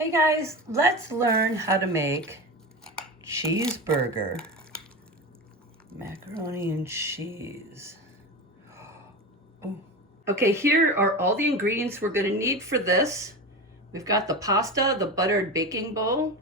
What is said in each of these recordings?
Hey guys, let's learn how to make cheeseburger. Macaroni and cheese. Oh. Okay, here are all the ingredients we're gonna need for this. We've got the pasta, the buttered baking bowl,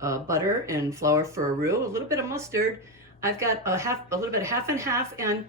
butter and flour for a roux, a little bit of mustard. I've got a little bit of half and half, and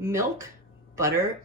milk, butter.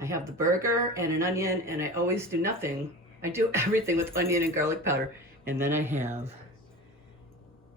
I have the burger and an onion, and I always do nothing. I do everything with onion and garlic powder. And then I have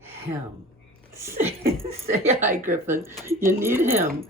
ham. Say hi, Griffin. You need him.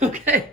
Okay,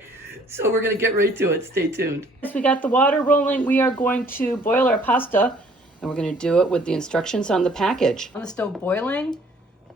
so we're gonna get right to it. Stay tuned. As we got the water rolling, we are going to boil our pasta, and we're gonna do it with the instructions on the package. On the stove boiling,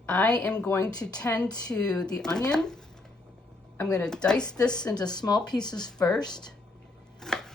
I am going to tend to the onion. I'm gonna dice this into small pieces first.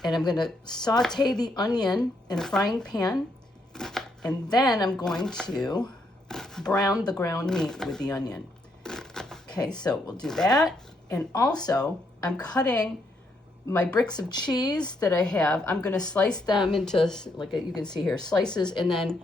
And I'm gonna saute the onion in a frying pan, and then I'm going to brown the ground meat with the onion. Okay, so we'll do that. And also, I'm cutting my bricks of cheese that I have. I'm gonna slice them into, like you can see here, slices, and then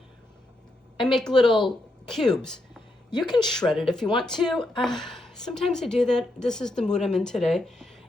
I make little cubes. You can shred it if you want to. Sometimes I do that. This is the mood I'm in today,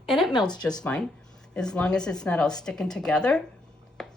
and it melts just fine, as long as it's not all sticking together.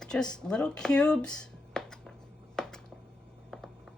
Just little cubes.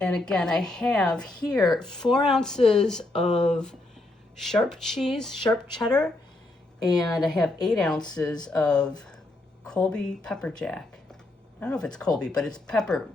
And again, I have here 4 ounces of sharp cheese, sharp cheddar, and I have 8 ounces of Colby pepper jack. I don't know if it's Colby, but it's pepper,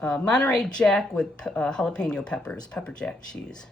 Monterey Jack with jalapeno peppers, pepper jack cheese.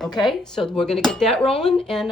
Okay, so we're gonna get that rolling, and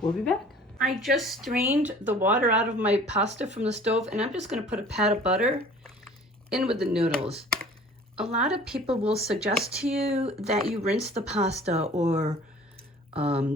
we'll be back. I just strained the water out of my pasta from the stove, and I'm just gonna put a pat of butter in with the noodles. A lot of people will suggest to you that you rinse the pasta or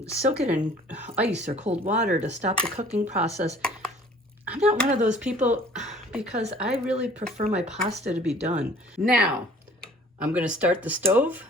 soak it in ice or cold water to stop the cooking process. I'm not one of those people because I really prefer my pasta to be done. Now, I'm gonna start the stove.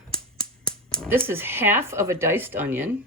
This is half of a diced onion.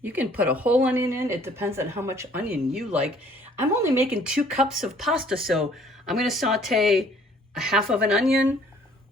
You can put a whole onion in. It depends on how much onion you like. I'm only making 2 cups of pasta, so I'm gonna saute a half of an onion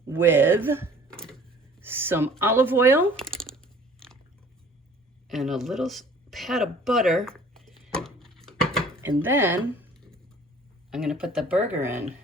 with some olive oil and a little pat of butter. And then I'm gonna put the burger in.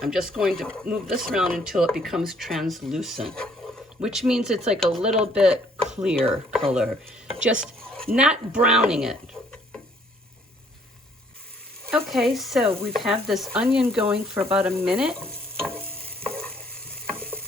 I'm just going to move this around until it becomes translucent, which means it's like a little bit clear color, just not browning it. Okay, so we've had this onion going for about a minute.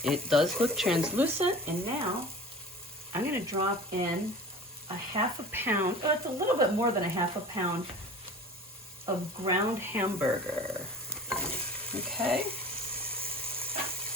It does look translucent, and now I'm gonna drop in a half a pound, oh, it's a little bit more than a half a pound of ground hamburger. Okay,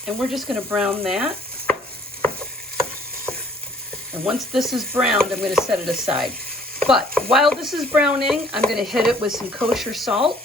and we're just gonna brown that. And once this is browned, I'm gonna set it aside. But while this is browning, I'm gonna hit it with some kosher salt.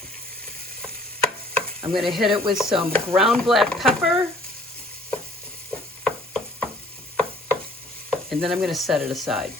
I'm gonna hit it with some ground black pepper. And then I'm gonna set it aside.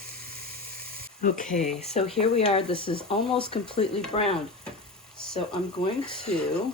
Okay, so here we are. This is almost completely browned. So I'm going to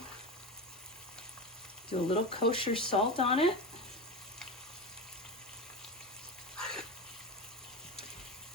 do a little kosher salt on it.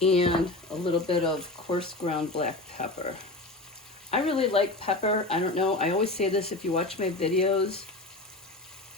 And a little bit of coarse ground black pepper. I really like pepper. I don't know, I always say this, if you watch my videos,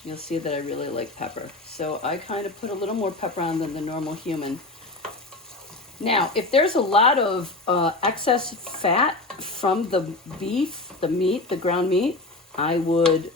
you'll see that I really like pepper. So I kind of put a little more pepper on than the normal human. Now, if there's a lot of excess fat from the beef, the meat, the ground meat, I would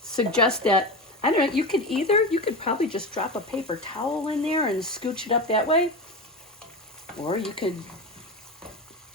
suggest that, I don't know, you could probably just drop a paper towel in there and scooch it up that way. Or you could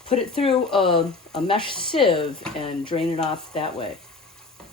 put it through a mesh sieve and drain it off that way.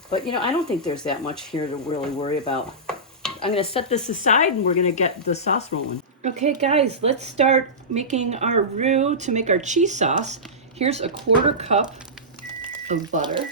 But you know, I don't think there's that much here to really worry about. I'm gonna set this aside and we're gonna get the sauce rolling. Okay guys, let's start making our roux to make our cheese sauce. Here's a 1/4 cup of butter.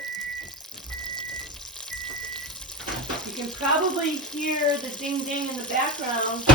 You can probably hear the ding ding in the background.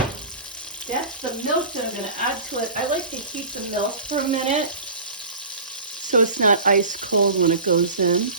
That's the milk that I'm going to add to it. I like to heat the milk for a minute so it's not ice cold when it goes in.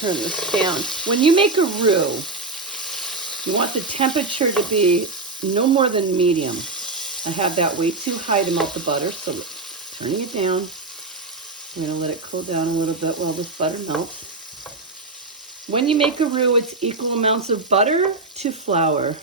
turn this down. When you make a roux, you want the temperature to be no more than medium. I have that way too high to melt the butter, so turning it down. I'm going to let it cool down a little bit while this butter melts. When you make a roux, it's equal amounts of butter to flour.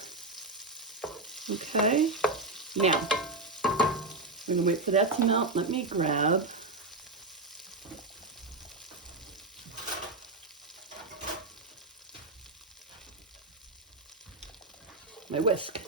Okay? Now, I'm going to wait for that to melt. Let me grab my whisk.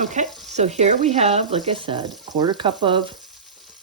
Okay, so here we have, like I said, 1/4 cup of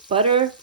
butter,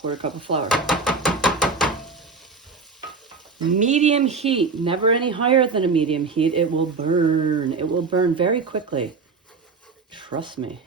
1/4 cup of flour. Medium heat, never any higher than a medium heat. It will burn. It will burn very quickly. Trust me.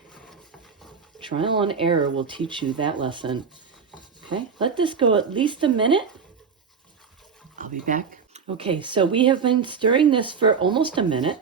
Trial and error will teach you that lesson. Okay, let this go at least a minute. I'll be back. Okay, so we have been stirring this for almost a minute.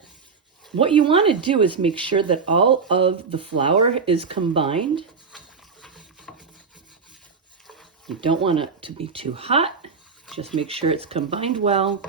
What you want to do is make sure that all of the flour is combined. You don't want it to be too hot. Just make sure it's combined well.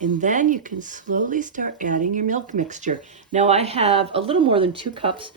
And then you can slowly start adding your milk mixture. Now I have a little more than 2 cups.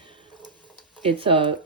It's a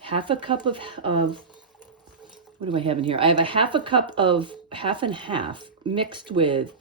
1/2 cup of what do I have in here? I have a 1/2 cup of half and half mixed with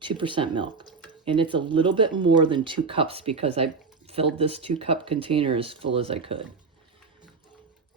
2% milk. And it's a little bit more than 2 cups because I filled this 2-cup container as full as I could.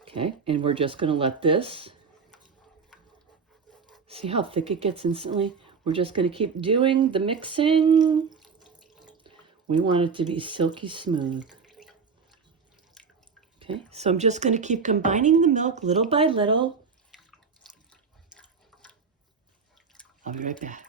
Okay, and we're just gonna let this, see how thick it gets instantly? We're just gonna keep doing the mixing. We want it to be silky smooth. Okay, so I'm just gonna keep combining the milk little by little. I'll be right back.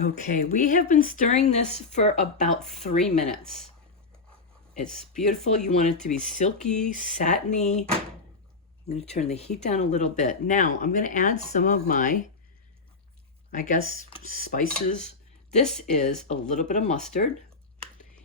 Okay, we have been stirring this for about 3 minutes. It's beautiful. You want it to be silky, satiny. I'm going to turn the heat down a little bit. Now, I'm going to add some of my, I guess, spices. This is a little bit of mustard.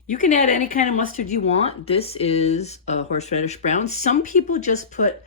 You can add any kind of mustard you want. This is a horseradish brown. Some people just put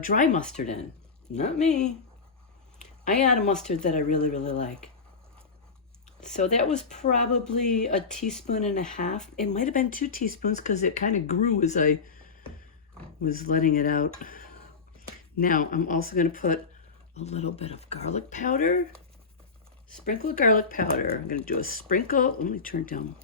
dry mustard in. Not me. I add a mustard that I really, really like. So that was probably 1.5 teaspoons. It might have been 2 teaspoons because it kind of grew as I was letting it out. Now I'm also going to put a little bit of garlic powder. Sprinkle of garlic powder. I'm going to do a sprinkle. Let me turn it down.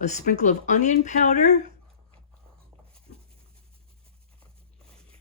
A sprinkle of onion powder.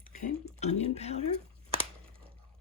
Okay, onion powder.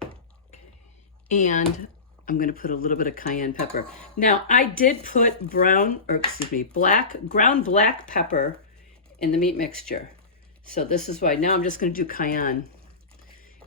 Okay. And I'm going to put a little bit of cayenne pepper. Now, I did put ground black pepper in the meat mixture. So this is why now I'm just going to do cayenne.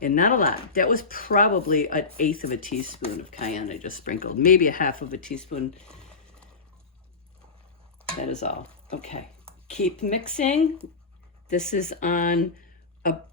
And not a lot. That was probably 1/8 teaspoon of cayenne I just sprinkled. Maybe 1/2 teaspoon. That is all. Okay. Keep mixing. This is on let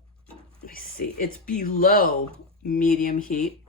me see. It's below medium heat.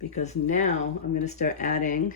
Because now I'm going to start adding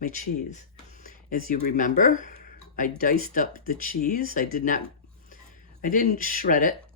my cheese. As you remember, I diced up the cheese. I didn't shred it.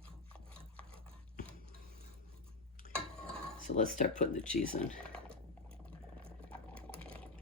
So let's start putting the cheese in.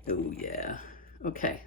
Oh yeah. Okay.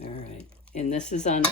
All right. And this is on,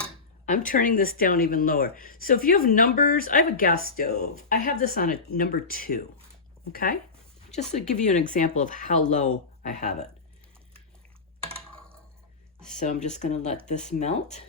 I'm turning this down even lower. So if you have numbers, I have a gas stove. I have this on a number 2, okay? Just to give you an example of how low I have it. So I'm just gonna let this melt.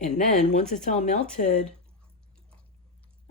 And then once it's all melted,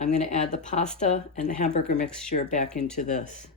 I'm gonna add the pasta and the hamburger mixture back into this.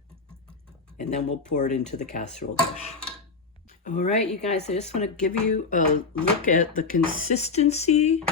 And then we'll pour it into the casserole dish. All right, you guys, I just want to give you a look at the consistency.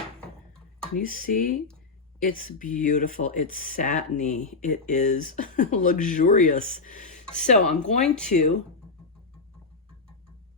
Can you see? It's beautiful. It's satiny. It is luxurious. So I'm going to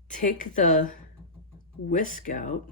take the whisk out.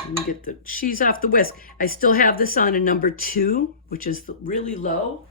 Let me get the cheese off the whisk. I still have this on a number 2, which is really low,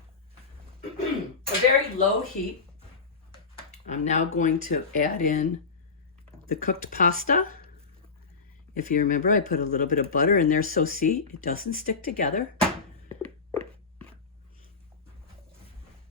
a very low heat. I'm now going to add in the cooked pasta. If you remember, I put a little bit of butter in there, so see, it doesn't stick together.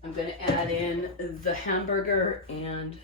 I'm going to add in the hamburger and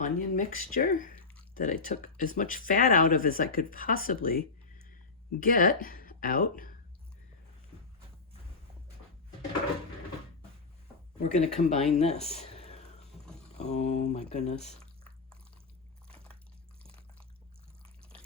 onion mixture that I took as much fat out of as I could possibly get out. We're going to combine this. Oh my goodness.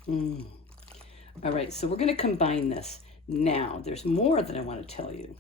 All right, so we're going to combine this. Now, there's more that I want to tell you.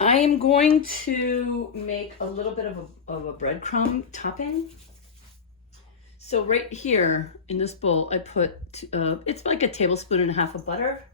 I am going to make a little bit of a breadcrumb topping. So right here in this bowl, I put, it's like a tablespoon and a half of butter.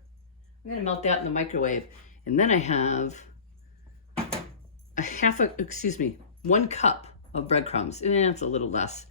I'm going to melt that in the microwave. And then I have one cup of breadcrumbs. And it's a little less.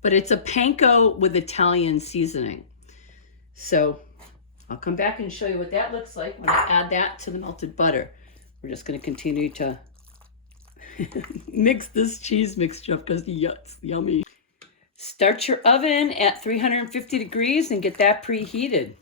But it's a panko with Italian seasoning. So I'll come back and show you what that looks like when I add that to the melted butter. We're just going to continue to mix this cheese mixture up because it's yummy. Start your oven at 350 degrees and get that preheated.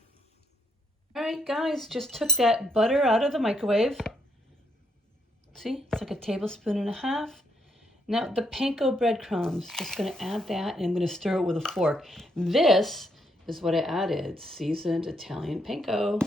All right, guys, just took that butter out of the microwave. See, it's like a tablespoon and a half. Now the panko breadcrumbs, just going to add that and I'm going to stir it with a fork. This is what I added, seasoned Italian panko.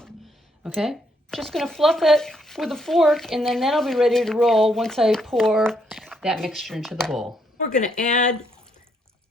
Okay, just going to fluff it with a fork and then that'll be ready to roll once I pour that mixture into the bowl. We're going to add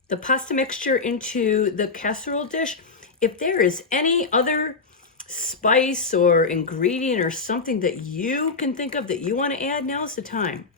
the pasta mixture into the casserole dish. If there is any other spice or ingredient or something that you can think of that you want to add, now's the time.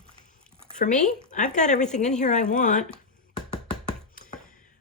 For me, I've got everything in here I want.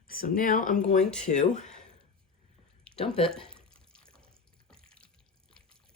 So now I'm going to dump it.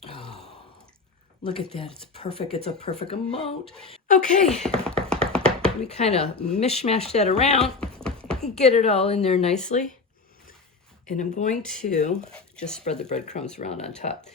Oh, look at that, it's perfect. It's a perfect amount. Okay, we kind of mishmash that around, get it all in there nicely. And I'm going to just spread the breadcrumbs around on top.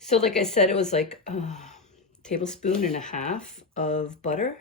So like I said, it was like a tablespoon and a half of butter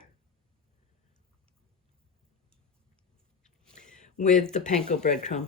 with the panko breadcrumb.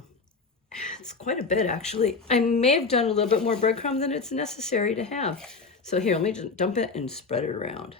It's quite a bit, actually. I may have done a little bit more breadcrumb than it's necessary to have. So here, let me just dump it and spread it around.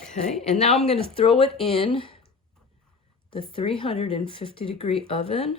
Okay, and now I'm going to throw it in the 350 degree oven.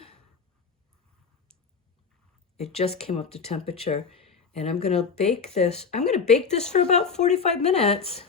It just came up to temperature. And I'm going to bake this. I'm going to bake this for about 45 minutes.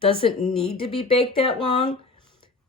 Doesn't need to be baked that long.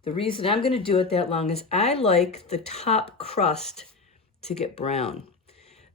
The reason I'm going to do it that long is I like the top crust to get brown.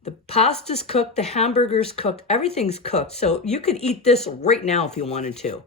The pasta's cooked, the hamburger's cooked, everything's cooked. So you could eat this right now if you wanted to.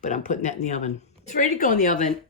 But I'm putting that in the oven. It's ready to go in the oven.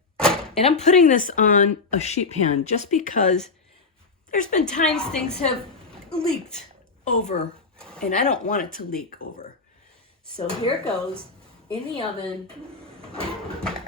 And I'm putting this on a sheet pan just because there's been times things have leaked over and I don't want it to leak over. So here it goes in the oven.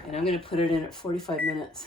And I'm going to put it in at 45 minutes.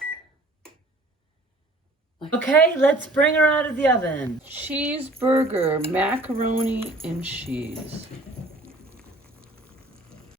Okay, let's bring her out of the oven. Cheeseburger, macaroni and cheese.